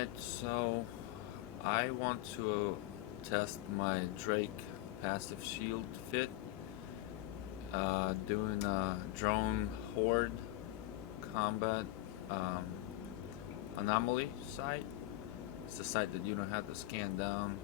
Alright, so I want to test my Drake passive shield fit doing a Drone Horde combat Anomaly site. It's a site that you don't have to scan down.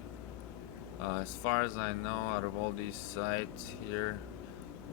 As far as I know, out of all these sites here,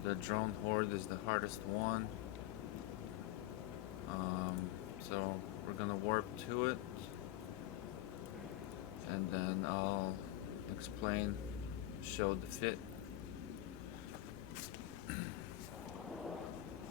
the Drone Horde is the hardest one. So we're gonna warp to it, and then I'll explain, show the fit.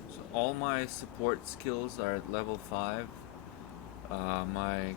So all my support skills are at level 5. My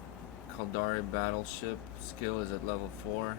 Caldari Battleship skill is at level 4,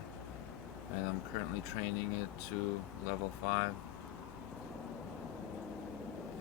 and I'm currently training it to level 5.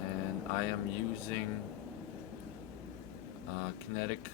And I am using kinetic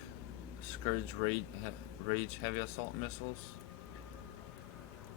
Scourge Rage Heavy Assault Missiles,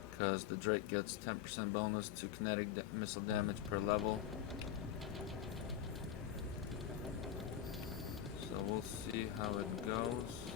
because the Drake gets 10% bonus to kinetic missile damage per level. So we'll see how it goes.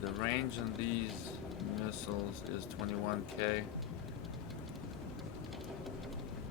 The range on these missiles is 21k.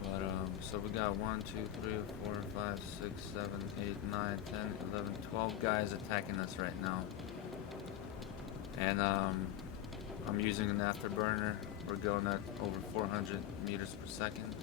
But so we got 1, 2, 3, 4, 5, 6, 7, 8, 9, 10, 11, 12 guys attacking us right now. And I'm using an Afterburner. We're going at over 400 meters per second.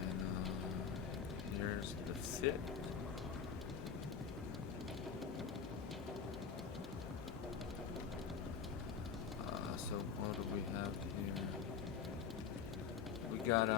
And here's the fit. So what do we have here? We got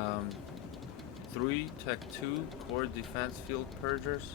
3 Tech 2 core defense field purgers.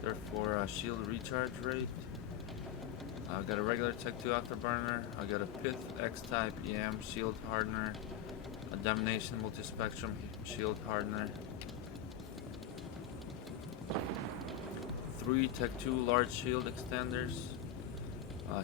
They're for shield recharge rate. I got a regular Tech 2 Afterburner. I got a Pith X-type EM shield hardener, a Domination Multispectrum shield hardener, 3 Tech 2 large shield extenders,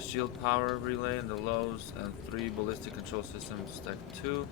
shield power relay in the lows, and 3 ballistic control systems Tech 2.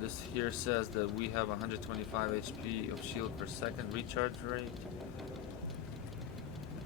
This here says that we have 125 HP of shield per second recharge rate.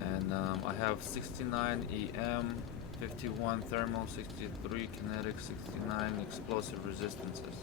And I have 69 EM, 51 thermal, 63 kinetic, 69 explosive resistances.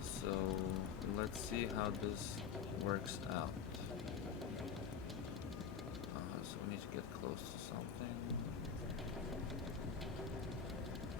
So let's see how this works out. So we need to get close to something.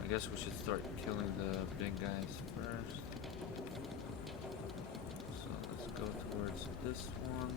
I guess we should start killing the big guys first. So let's go towards this one.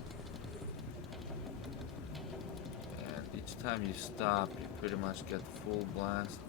Each time you stop, you pretty much get full blast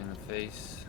in the face.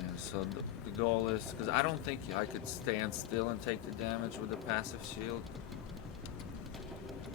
And so the goal is, because I don't think I could stand still and take the damage with the passive shield,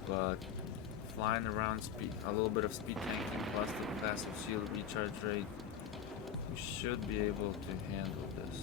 but flying around, speed, a little bit of speed tanking plus the passive shield recharge rate, you should be able to handle this.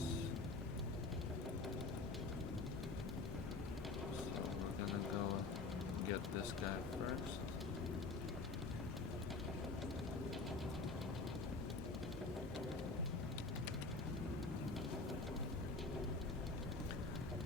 So we're gonna go get this guy first.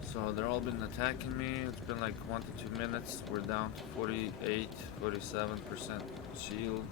So they're all been attacking me. It's been like 1 to 2 minutes. We're down to 48, 47% shield.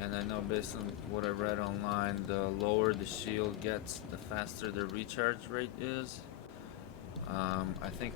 And I know based on what I read online, the lower the shield gets, the faster the recharge rate is. I think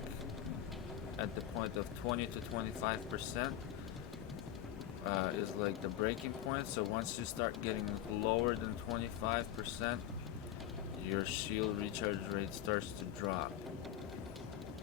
at the point of 20 to 25% is like the breaking point. So once you start getting lower than 25%, your shield recharge rate starts to drop.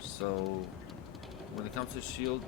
So when it comes to shield,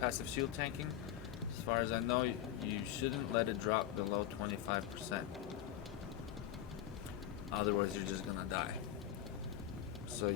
passive shield tanking, as far as I know, you shouldn't let it drop below 25%. Otherwise you're just gonna die. So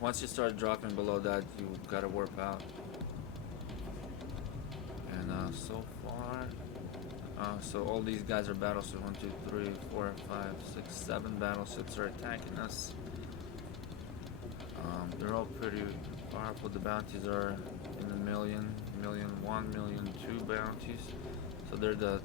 once you start dropping below that, you gotta warp out. And so far, so all these guys are battleships. 1, 2, 3, 4, 5, 6, 7 battleships are attacking us. They're all pretty powerful. The bounties are in the million, million 1, million 2 bounties. So they're the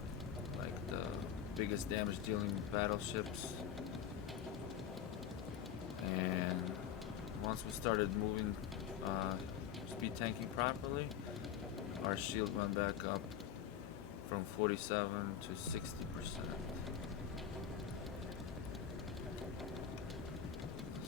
biggest damage dealing battleships. And once we started moving, speed tanking properly, our shield went back up from 47 to 60%.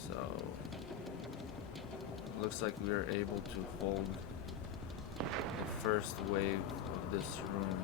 So looks like we are able to hold the first wave of this room.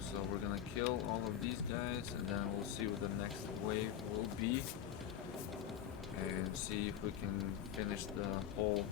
So we're gonna kill all of these guys, and then we'll see what the next wave will be, and see if we can finish the whole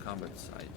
combat site.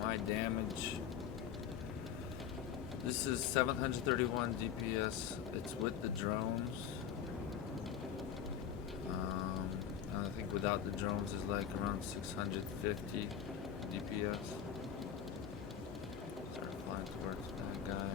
My damage, this is 731 DPS. It's with the drones, and I think without the drones is like around 650 DPS. Start flying towards that guy.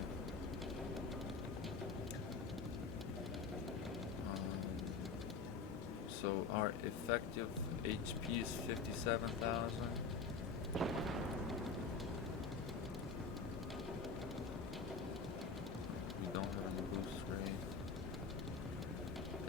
So our effective HP is 57,000.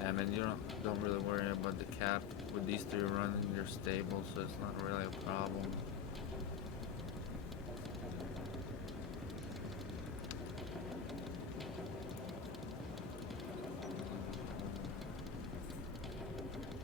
I mean, you don't really worry about the cap. With these three running, they're stable, so it's not really a problem.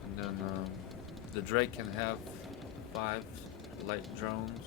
And then the Drake can have 5 light drones.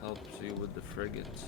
Helps you with the frigates.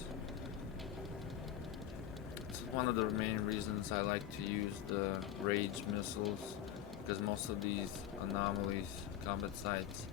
One of the main reasons I like to use the Rage missiles, because most of these anomalies combat sites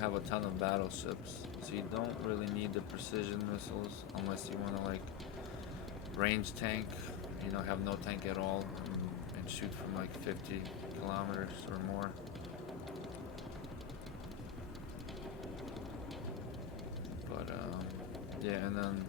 have a ton of battleships, so you don't really need the precision missiles unless you want to like range tank, you know, have no tank at all and shoot from like 50 kilometers or more. But yeah, and then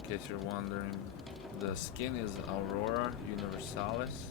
in case you're wondering, the skin is Aurora Universalis.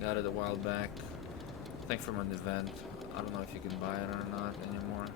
Got it a while back, I think from an event. I don't know if you can buy it or not anymore.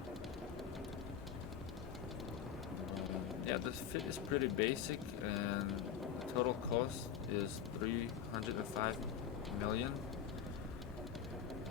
Yeah, this fit is pretty basic, and the total cost is 305 million.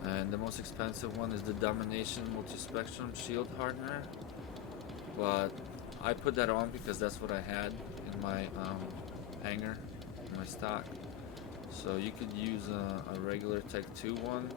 And the most expensive one is the Domination Multispectrum Shield Hardener. But I put that on because that's what I had in my hangar, in my stock. So you could use a regular Tech 2 one.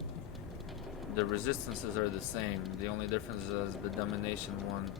The resistances are the same. The only difference is the Domination one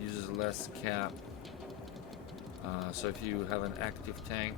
uses less cap. So if you have an active tank,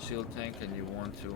shield tank, and you want to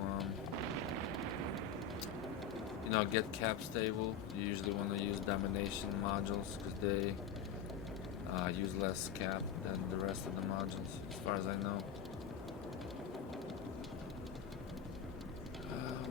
you know, get cap stable, you usually want to use Domination modules because they use less cap than the rest of the modules, as far as I know.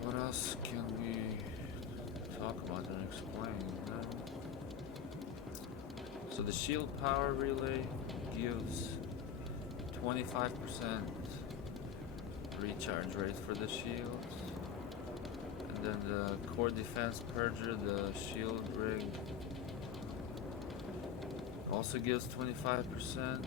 What else can we talk about and explain? So the shield power relay gives 25% recharge rate for the shields. And then the core defense Purger, the shield rig, also gives 25%.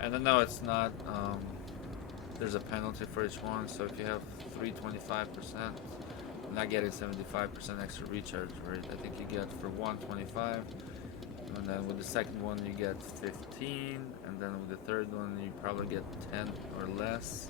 And I know it's not, there's a penalty for each one, so if you have 325%, you're not getting 75% extra recharge rate. I think you get for one 25, and then with the second one you get 15, and then with the third one you probably get 10 or less.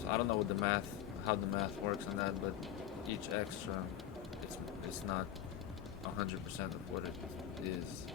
So I don't know what the math, how the math works on that, but each extra, it's not 100% of what it is.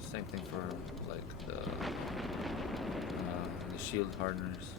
Same thing for like the shield hardeners,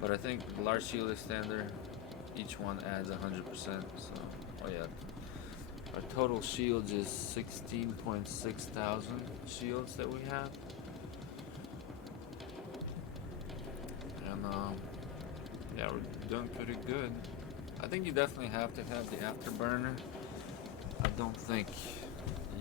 but I think the large shield extender, each one adds 100%. So, oh yeah, our total shields is 16.6 thousand shields that we have, and yeah, we're doing pretty good. I think you definitely have to have the Afterburner. I don't think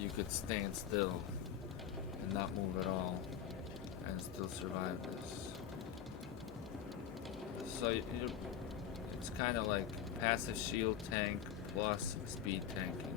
you could stand still and not move at all and still survive this. So it's kind of like passive shield tank plus speed tanking.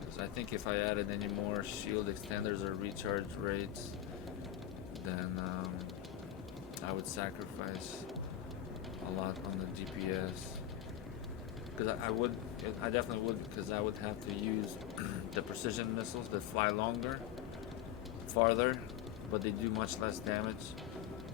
Because I think if I added any more shield extenders or recharge rates, then I would sacrifice a lot on the DPS. Because I definitely would, because I would have to use the precision missiles that fly longer, farther, but they do much less damage.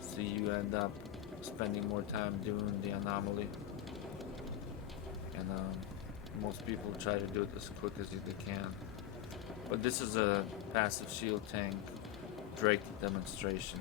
So you end up spending more time doing the Anomaly. And most people try to do it as quick as they can. But this is a passive shield tank Drake demonstration.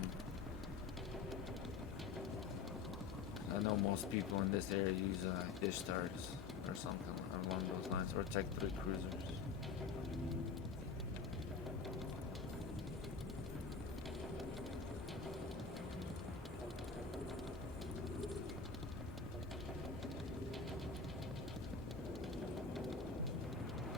I know most people in this area use Ishtars or something along those lines, or Tech 3 cruisers.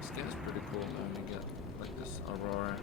This game is pretty cool when you get like this Aurora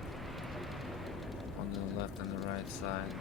on the left and the right side.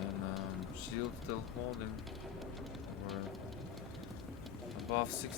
And shield still holding. We're above 60%.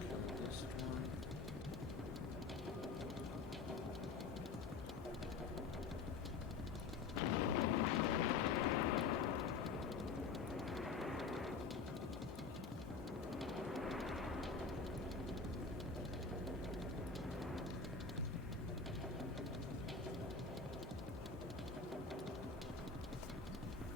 Kill this one.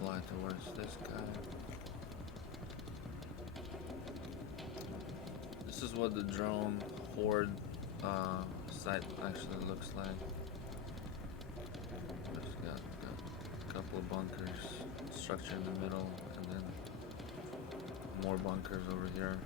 Fly towards this guy. This is what the Drone Horde site actually looks like. Just got a couple of bunkers, structure in the middle, and then more bunkers over here.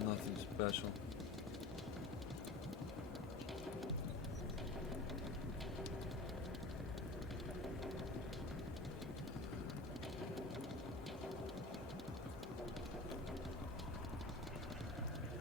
Nothing special.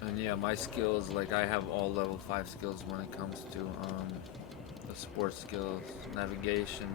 And yeah, my skills, like I have all level 5 skills when it comes to the sports skills, navigation,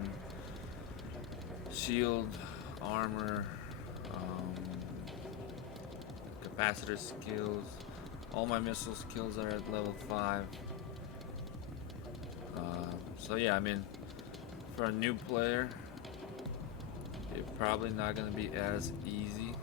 shield, armor, capacitor skills. All my missile skills are at level 5. So yeah, I mean, for a new player, it's probably not going to be as easy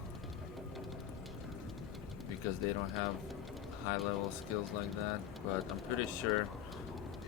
because they don't have high level skills like that, but I'm pretty sure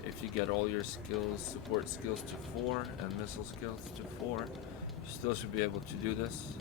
if you get all your skills, support skills to 4 and missile skills to 4, you still should be able to do this,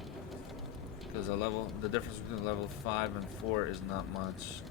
because the difference between level 5 and 4 is not much.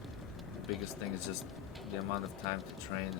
The biggest thing is just the amount of time to train it.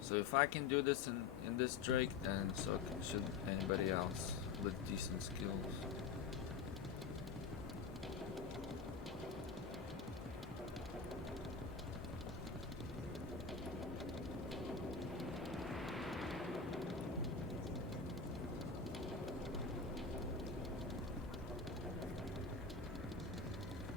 So if I can do this in this Drake, then so should anybody else with decent skills.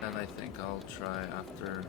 Then I think I'll try, after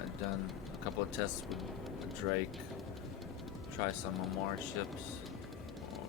I've done a couple of tests with the Drake, try some MR ships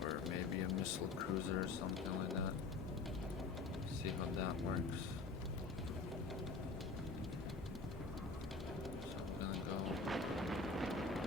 or maybe a missile cruiser or something like that. See how that works. So I'm gonna go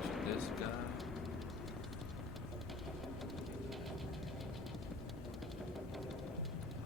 to this guy.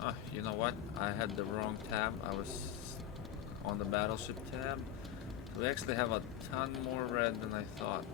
Ah, you know what? I had the wrong tab. I was on the Battleship tab. So we actually have a ton more red than I thought.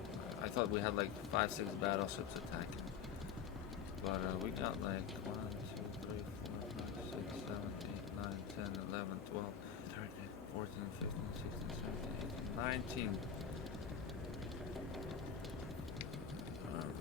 I thought we had like 5-6 battleships attacking. But we got like 1, 2, 3, 4, 9, 10, 11, 12, 13, 14, 15, 16, 17, 18, 19.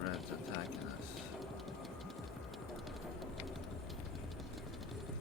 Red's attacking us.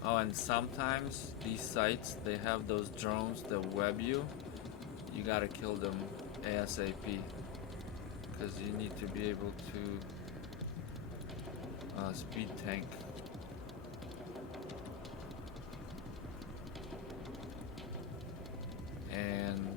Oh, and sometimes these sites, they have those drones that web you. You gotta kill them ASAP. Because you need to be able to speed tank. And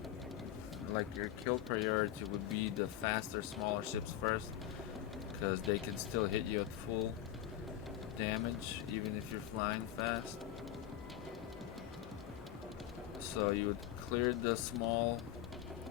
like your kill priority would be the faster, smaller ships first, because they can still hit you at full damage even if you're flying fast. So you would clear the small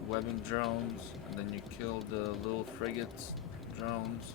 webbing drones, and then you kill the little frigates drones,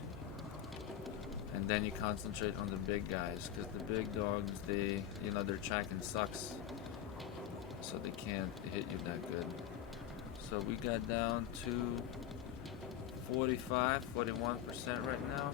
and then you concentrate on the big guys, because the big dogs, they, you know, their tracking sucks, so they can't hit you that good. So we got down to 41% right now.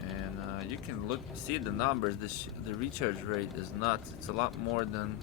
And you can see the numbers. The recharge rate is nuts. It's a lot more than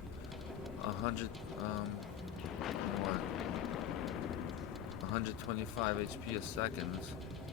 125 HP a second.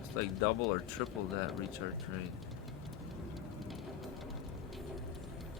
It's like double or triple that recharge rate.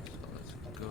So let's go.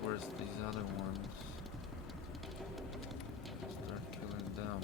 Towards these other ones. Start killing them.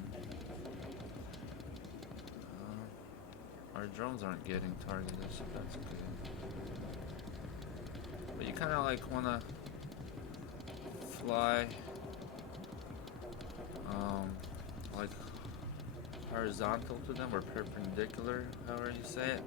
Our drones aren't getting targeted, so that's good. But you kind of like want to fly like horizontal to them, or perpendicular, however you say it,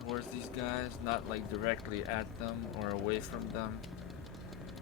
towards these guys, not like directly at them or away from them,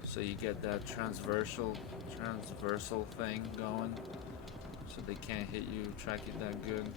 so you get that transversal thing going, so they can't hit you, track you that good.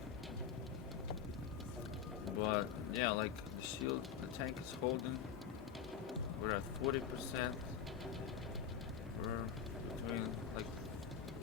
But yeah, like the shield, the tank is holding. We're at 40%. We're between, like,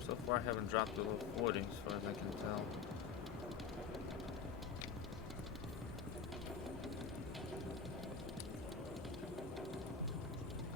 so far I haven't dropped below 40 as far as I can tell.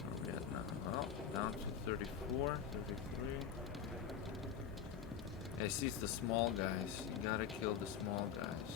Where are we at now? Oh, down to 34, 33. I see it's the small guys. You gotta kill the small guys.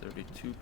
32%.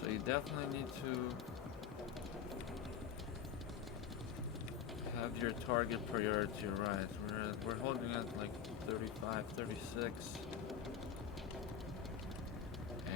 So you definitely need to have your target priority right. We're holding at like 35, 36.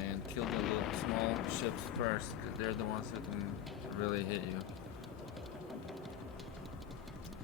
And kill the little small ships first, because they're the ones who can really hit you.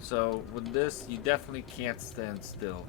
So with this, you definitely can't stand still.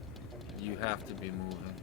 You have to be moving,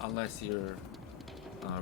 unless you're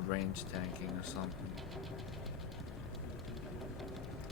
range tanking or something.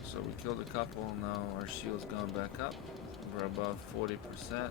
So we killed a couple. Now our shield's going back up. We're above 40%.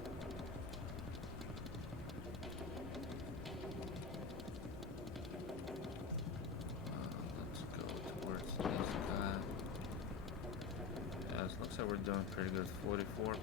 Looks like we're doing pretty good, 44%.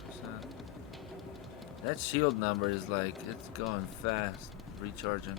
That shield number is like, it's going fast, recharging.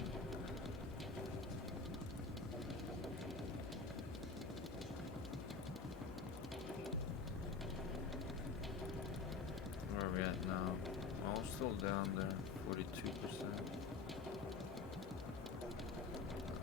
Where are we at now? Oh, still down there, 42%.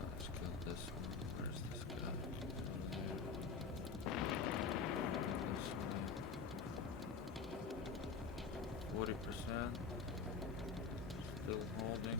Let's kill this one. Where's this guy? This one. 40%. Still holding.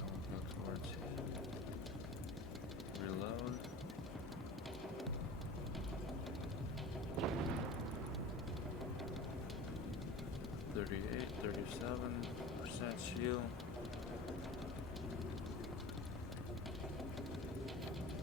I'll go towards him. Reload. $38, 37% shield.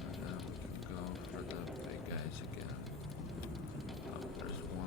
And then we can go for the big guys again. Oh, there's one.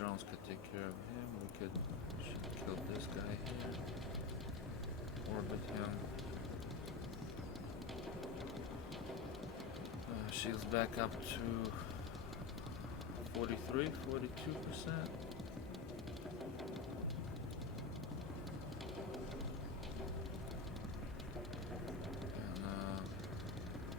drones could take care of him. Should kill this guy here. Orbit him. Shields back up to 43, 42%.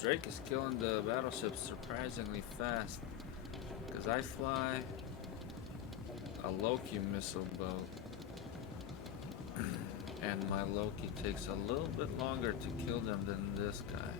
Drake is killing the battleship surprisingly fast, because I fly a Loki missile boat and my Loki takes a little bit longer to kill them than this guy.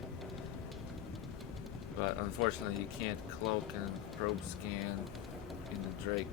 But unfortunately you can't cloak and probe scan in the Drake.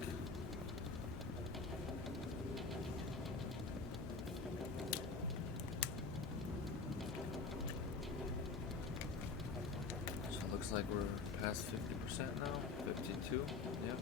Looks like we're past 50% now. 52. Yep.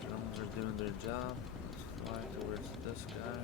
Drones are doing their job. Let's fly towards this guy.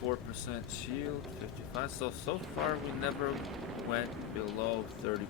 54% shield. 55. So far we never went below 30%.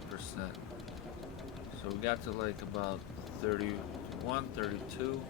So we got to like about 31, 32.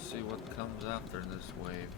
See what comes after this wave.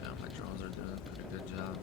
Yeah, my drones are doing a pretty good job.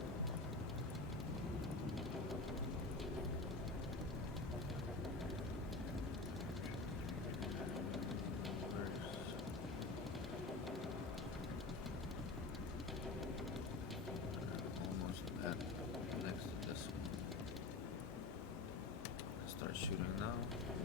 Shooting now.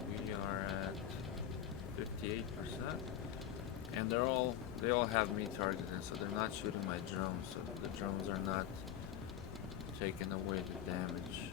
We are at 58%, and they all have me targeted, so they're not shooting my drones. So the drones are not taking away the damage.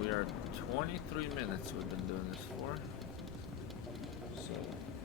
We are 23 minutes we've been doing this for. So,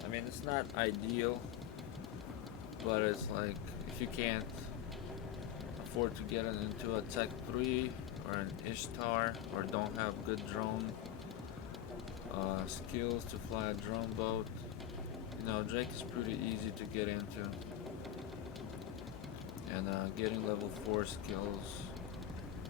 I mean, it's not ideal, but it's like, if you can't afford to get into a Tech 3 or an Ishtar, or don't have good drone skills to fly a drone boat, you know, Drake is pretty easy to get into. And getting level 4 skills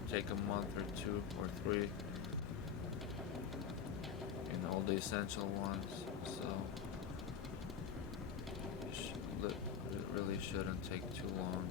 take a month or 2 or 3. All the essential ones, so it really shouldn't take too long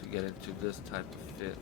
to get into this type of fit.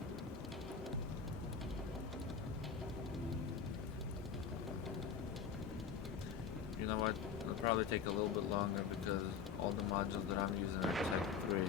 You know what? It'll probably take a little bit longer because all the modules that I'm using are Tech 3.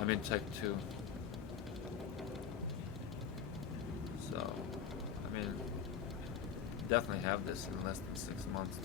I mean Tech 2. So, I mean, definitely have this in less than 6 months,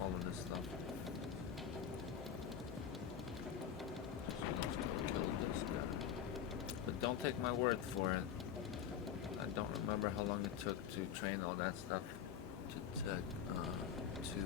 all of this stuff. So let's go kill this guy. But don't take my word for it. I don't remember how long it took to train all that stuff to Tech 2. So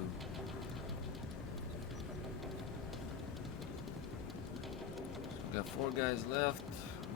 we got 4 guys left.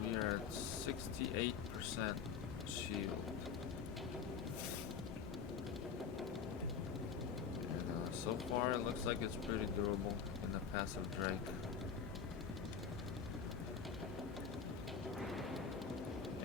We are at 68% shield. So far, it looks like it's pretty durable in the passive Drake.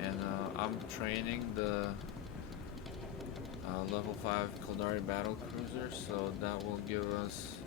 And I'm training the level 5 Kaldari Battlecruiser, so that will give us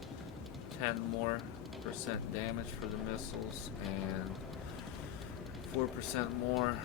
10% more damage for the missiles and 4% more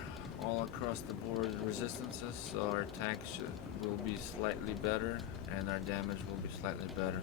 all across the board resistances, so our attack will be slightly better and our damage will be slightly better.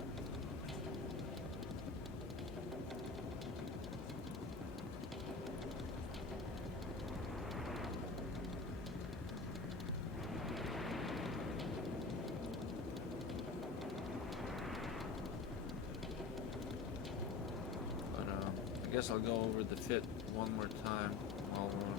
guess I'll go over the fit one more time while we're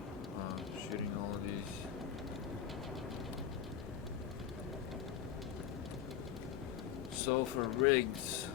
shooting all of these. So for rigs,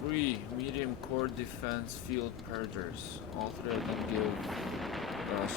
3 medium core defense field purgers. All 3 of them give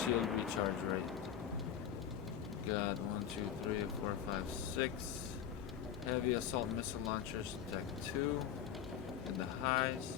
shield recharge rate. Got 1, 2, 3, 4, 5, 6 heavy assault missile launchers, Tech 2 in the highs.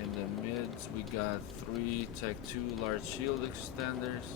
In the mids, we got 3 Tech 2 large shield extenders,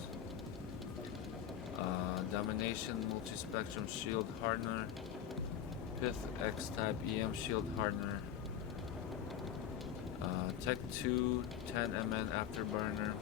Domination Multispectrum shield hardener, Pith X-type EM shield hardener, Tech 2 10MN Afterburner.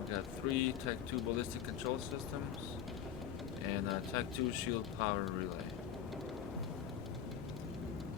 We got 3 Tech 2 ballistic control systems and Tech 2 shield power relay.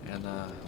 And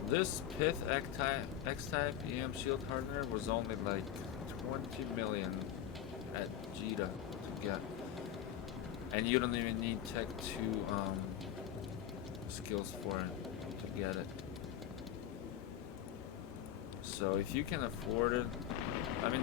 this Pith X-type EM shield hardener was only like 20 million at Jita to get, and you don't even need Tech 2 skills for it to get it. So if you can afford it, I mean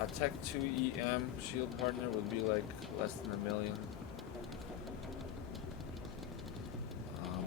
a Tech 2 EM shield hardener would be like less than $1 million.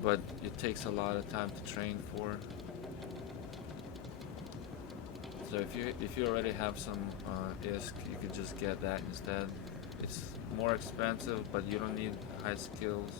But it takes a lot of time to train for. So if you already have some ISK, you could just get that instead. It's more expensive, but you don't need high skills,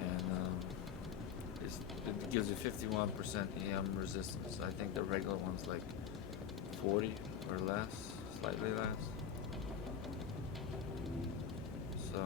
and it gives you 51% EM resistance. I think the regular one's like 40 or less, slightly less. So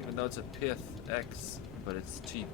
even though it's a Pith X, but it's cheap.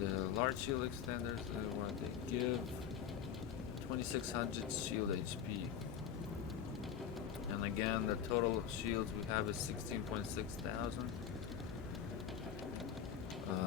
The large shield extenders, what they give 2600 shield HP. And again, the total shields we have is 16.6 thousand.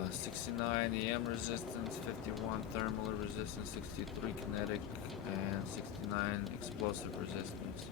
69 EM resistance, 51 thermal resistance, 63 kinetic, and 69 explosive resistance.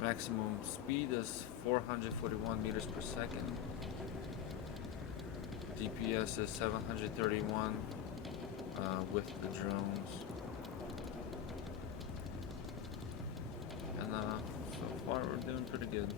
Maximum speed is 441 meters per second. DPS is 731 with the drones. And so far we're doing pretty good.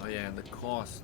Oh yeah, and the cost.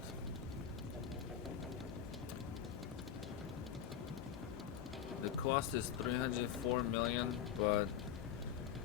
The cost is 304 million, but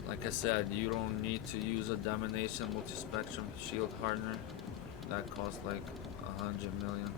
like I said, you don't need to use a Domination Multispectrum shield hardener. That costs like 100 million.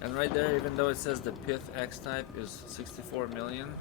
And right there, even though it says the Pith X type is 64 million,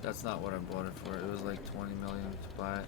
that's not what I bought it for. It was like 20 million to buy it.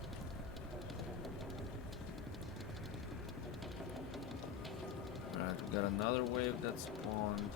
Alright, we got another wave that spawned.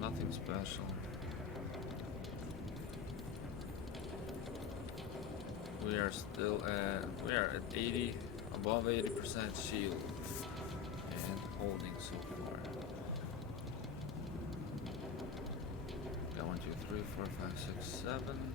Nothing special. We are at 80, above 80% shield and holding so far. Got 1, 2, 3, 4, 5, 6, 7,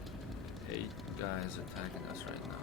8 guys attacking us right now.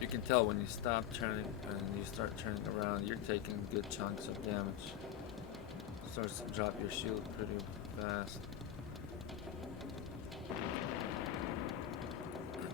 You can tell when you stop turning and you start turning around, you're taking good chunks of damage. It starts to drop your shield pretty fast.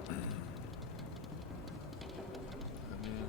I mean,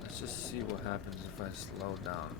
let's just see what happens if I slow down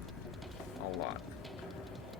a lot.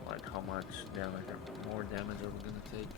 Like how much damage, or more damage are we gonna take?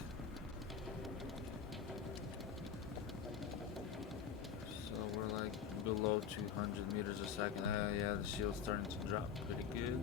Below 200 meters a second. Yeah, the shield's starting to drop pretty good.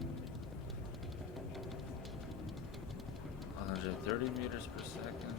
130 meters per second.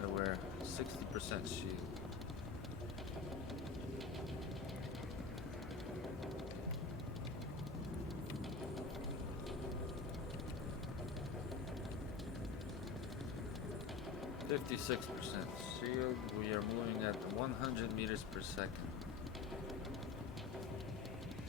And we're 60% shield. 56% shield. We are moving at 100 meters per second.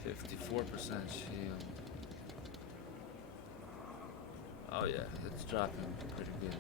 54% shield. Oh yeah, it's dropping pretty good.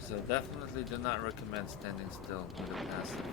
So definitely do not recommend standing still with a passive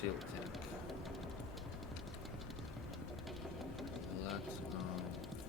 shield tank. Let's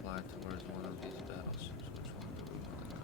fly towards one of these battleships. Which one do we want to go?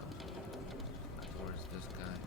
Fly towards this guy.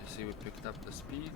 You see we picked up the speed.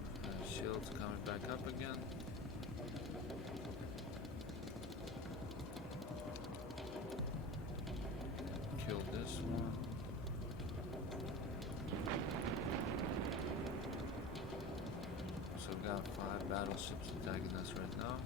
Shield's coming back up again. Kill this one. So we got 5 battleships attacking us right now,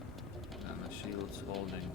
and the shield's holding.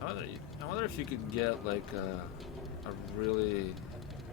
I wonder if you could get like a really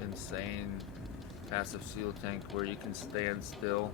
insane passive shield tank where you can stand still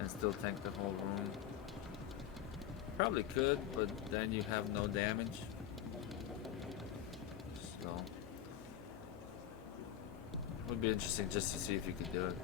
and still tank the whole room. Probably could, but then you have no damage. So it would be interesting just to see if you could do it.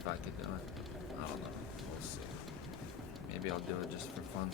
If I could do it. I don't know. We'll see. Maybe I'll do it just for fun.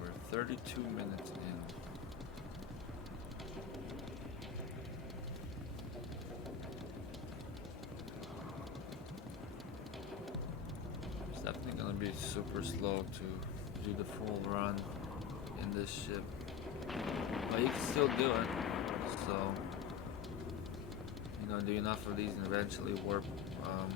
We're 32 minutes in. It's definitely gonna be super slow to do the full run in this ship, but you can still do it. So, you know, do enough of these and eventually warp,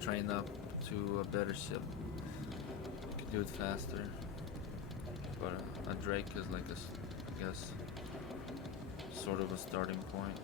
train up to a better ship. You can do it faster, but a Drake is like I guess, sort of a starting point.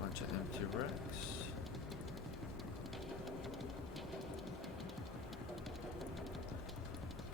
Bunch of empty wrecks.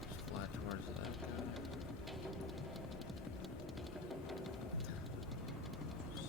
Just fly towards that guy.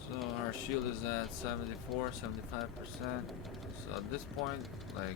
So our shield is at 74, 75%. So at this point, like,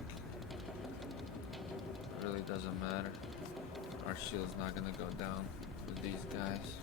it really doesn't matter. Our shield's not gonna go down with these guys.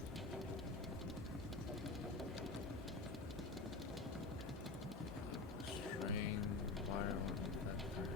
Strain, wire vector.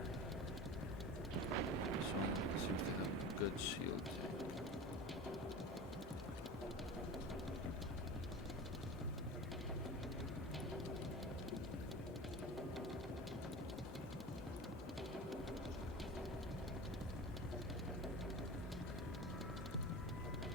This one seems to have a good shield tank.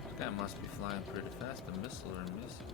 This guy must be flying pretty fast. The missile are missing.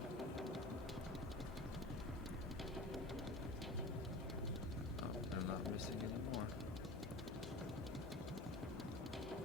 Oh, they're not missing anymore.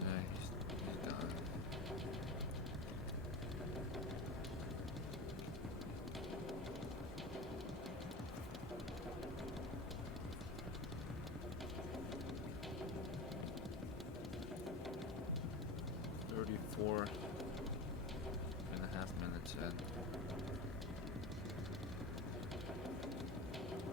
Yeah, he's gone. Four and a half minutes in.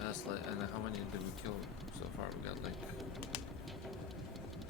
That's like, and how many did we kill so far? We got like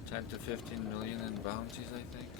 10 to 15 million in bounties, I think.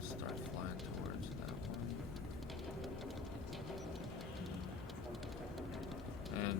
Start flying towards that one. And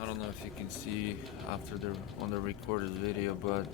I don't know if you can see after on the recorded video, but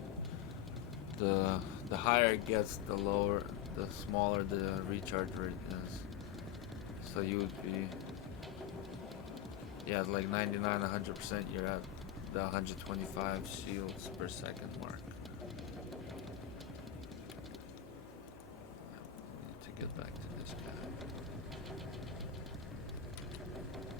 the higher it gets, the lower, the smaller the recharge rate is. So you would be, yeah, like 99, 100%. You're at the 125 shields per second mark. Need to get back to this guy.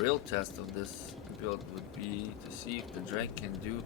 real test of this build would be to see if the Drake can do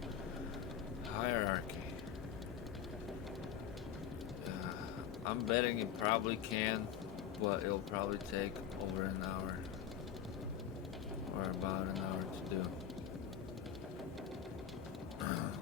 hierarchy. I'm betting it probably can, but it'll probably take over an hour or about an hour to do.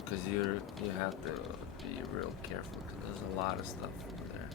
Because you have to be real careful because there's a lot of stuff over there.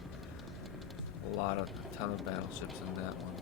A ton of battleships in that one.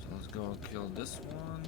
So let's go and kill this one.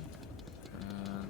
And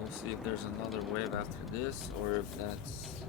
we'll see if there's another wave after this or if that's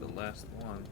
the last one.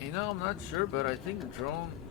You know, I'm not sure, but I think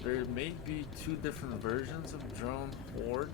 there may be two different versions of Drone Horde.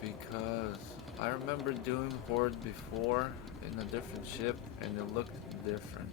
Because I remember doing Horde before in a different ship and it looked different.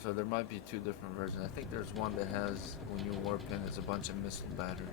So there might be two different versions. I think there's one that has, when you warp in, it's a bunch of missile batteries.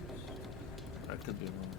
I could be wrong.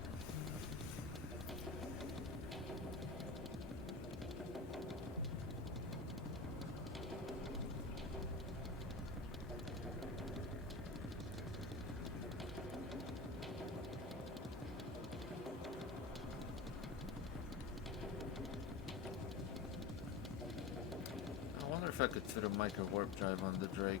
I wonder if I could fit a micro warp drive on the Drake.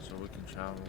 So we can travel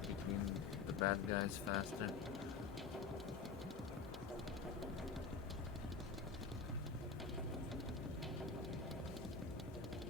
between the bad guys faster.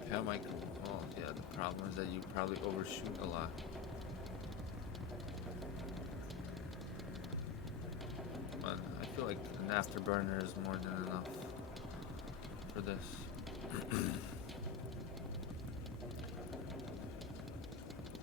Yeah, Michael. Well, yeah, the problem is that you probably overshoot a lot. But I feel like an Afterburner is more than enough for this.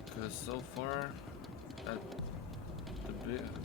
Because so far, at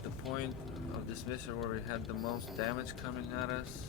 the point of this mission where we had the most damage coming at us,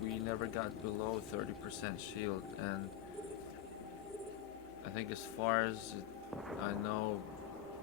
we never got below 30% shield, and I think as far as I know,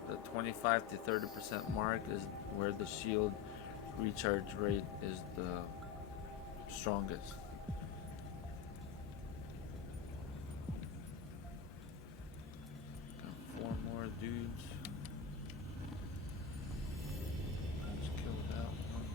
the 25 to 30% mark is where the shield recharge rate is the strongest. Got 4 more dudes. Let's kill that one.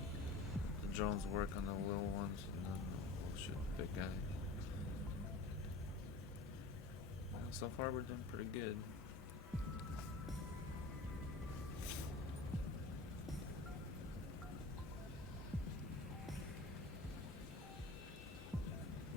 The drones work on the little ones, and then we'll shoot the big guys. Well, so far we're doing pretty good.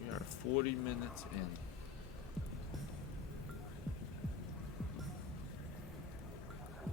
We are 40 minutes in.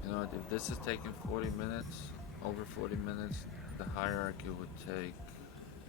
You know, if this is taking 40 minutes, over 40 minutes, the hierarchy would take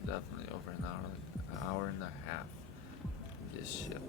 definitely over an hour, like an hour and a half. This ship.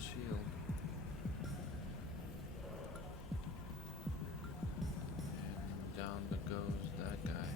Shield. And down goes that guy.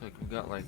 Looks like we got like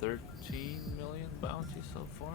13 million bounty so far.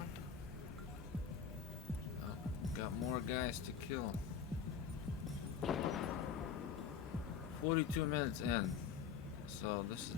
Got more guys to kill. 42 minutes in. So this is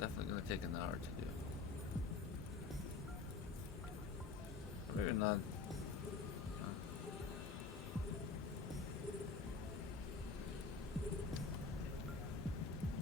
definitely gonna take an hour to do. Or maybe not.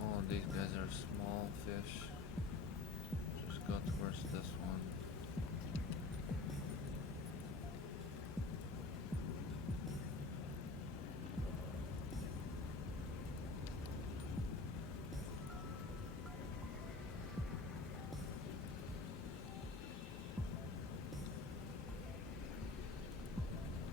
Oh, these guys are small fish. Just go towards this one.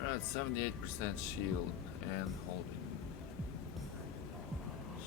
We're at 78% shield and holding.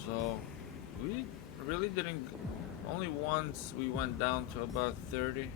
So we really didn't. Only once we went down to about 30%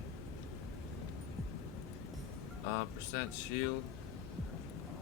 shield,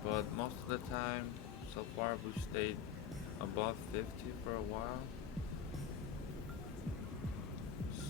but most of the time so far we've stayed above 50 for a while.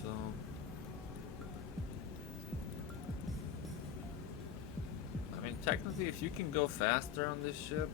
So I mean, technically, if you can go faster on this ship,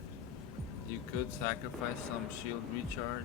you could sacrifice some shield recharge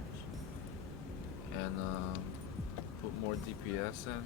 and put more DPS in.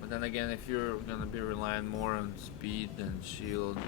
But then again, if you're gonna be relying more on speed than shield,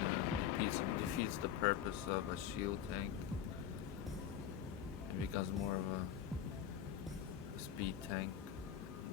defeats the purpose of a shield tank. It becomes more of a speed tank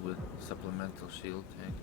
with supplemental shield tank.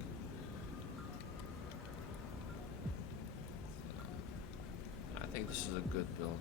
I think this is a good build.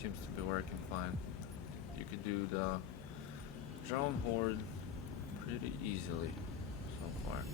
Seems to be working fine. You could do the Drone Horde pretty easily so far.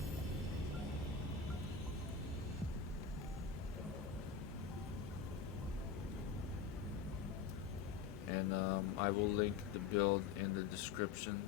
And I will link the build in the description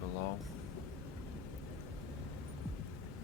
below.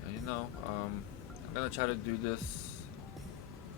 And you know, I'm gonna try to do this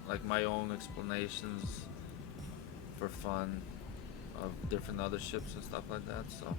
like my own explanations for fun of different other ships and stuff like that. So,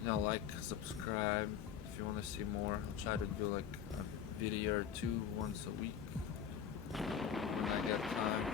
you know, like, subscribe if you want to see more. I'll try to do like a video or two once a week when I get time.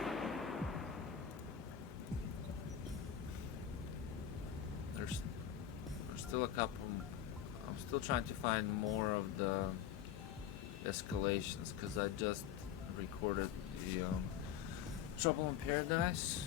There's still a couple. I'm still trying to find more of the escalations because I just recorded the Trouble in Paradise.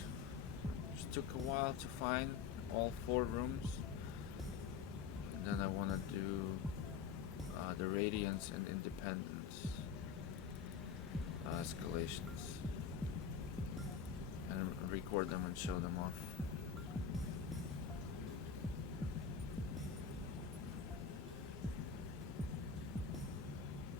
Just took a while to find all 4 rooms. And then I want to do the Radiance and Independence escalations. And record them and show them off.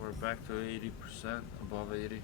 We're back to 80%, above 80.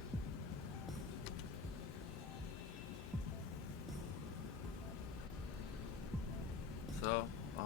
So, it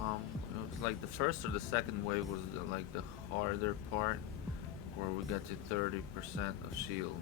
was like the first or the second wave was like the harder part, where we got to 30% of shield.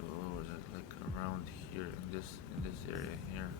What was it, like around here in this area here?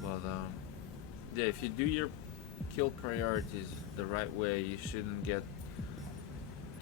But yeah, if you do your kill priorities the right way, you shouldn't get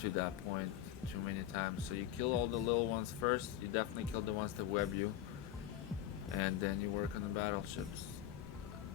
to that point too many times. So you kill all the little ones first. You definitely kill the ones that web you, and then you work on the battleships.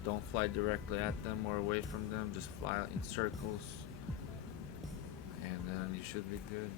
Don't fly directly at them or away from them, just fly in circles, and then you should be good.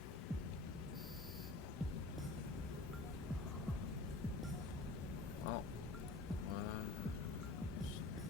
Oh,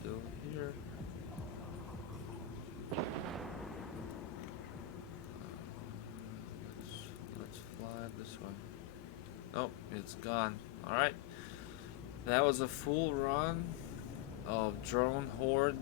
still here. Let's fly this way. Oh, it's gone. Alright. That was a full run of Drone Horde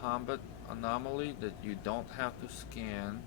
Combat Anomaly that you don't have to scan.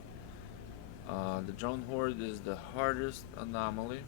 The Drone Horde is the hardest anomaly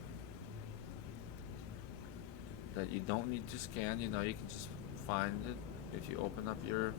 that you don't need to scan. You know, you can just find it if you open up your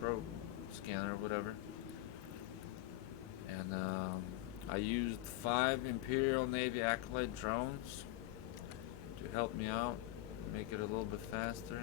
Pro scanner or whatever. And I used 5 Imperial Navy Acolyte drones to help me out, make it a little bit faster.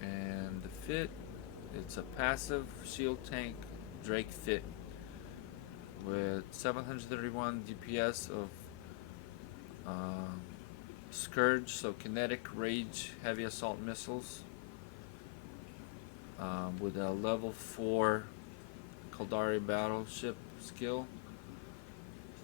And the fit, it's a passive shield tank Drake fit with 731 DPS of Scourge, so kinetic rage heavy assault missiles, with a level 4 Kaldari Battleship skill,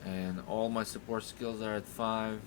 and all my support skills are at 5,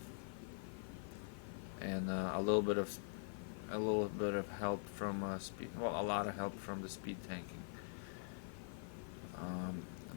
and a little bit of help from speed. Well, a lot of help from the speed tanking.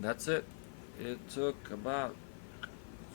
That's it. It took about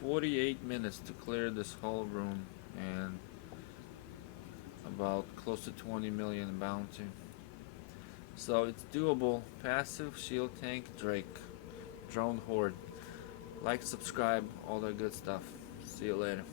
48 minutes to clear this whole room, and about close to 20 million bounty. So it's doable. Passive shield tank Drake, Drone Horde. Like, subscribe, all that good stuff. See you later.